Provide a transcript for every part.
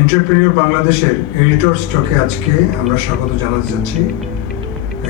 Entrepreneur বাংলাদেশের editor স্টকে আজকে আমরা স্বাগত জানাতে যাচ্ছি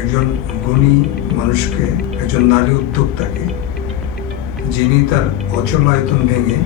একজন গুণী মানুষকে, একজন নারী উদ্যোক্তাকে, যিনি তার অচল আয়তন ভেঙে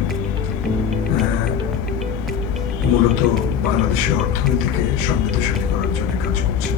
মূলত বাংলাদেশের অর্থনীতিকে সমৃদ্ধশালী করার জন্য কাজ করছে।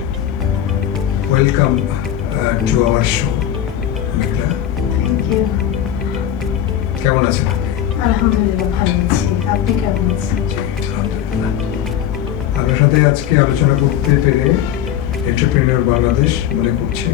Welcome to our show Meghla. Thank you. কেমন আছেন আপনি? আলহামদুলিল্লাহ ভালো আছি। আপনি কেমন আছেন? আলহামদুলিল্লাহ। আপনার সাথে আজকে আলোচনা করতে পেরে এন্টারপ্রেনিউর বাংলাদেশ মনে করছে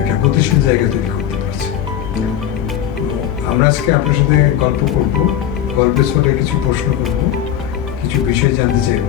একটা গতিশীল জায়গা তৈরি করতে পারছে। তো আমরা আজকে আপনার সাথে গল্প করব, গল্পের ছলে কিছু প্রশ্ন করব, কিছু বিষয় জানতে চাইব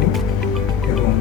এবং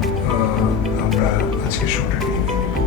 আমরা আজকে শোটাকে এগিয়ে নেব।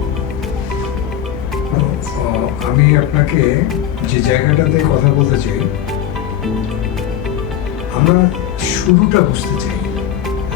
তো আমি আপনাকে যে জায়গাটাতে কথা বলতে চাই, আমরা শুরুটা বুঝতে চাই।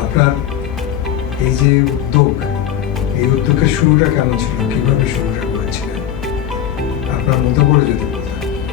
আপনার এই যে এই উদ্যোগের শুরুটা কেমন ছিল, কিভাবে শুরুটা করেছিলেন, আপনার মতো করে যদি বলতেন।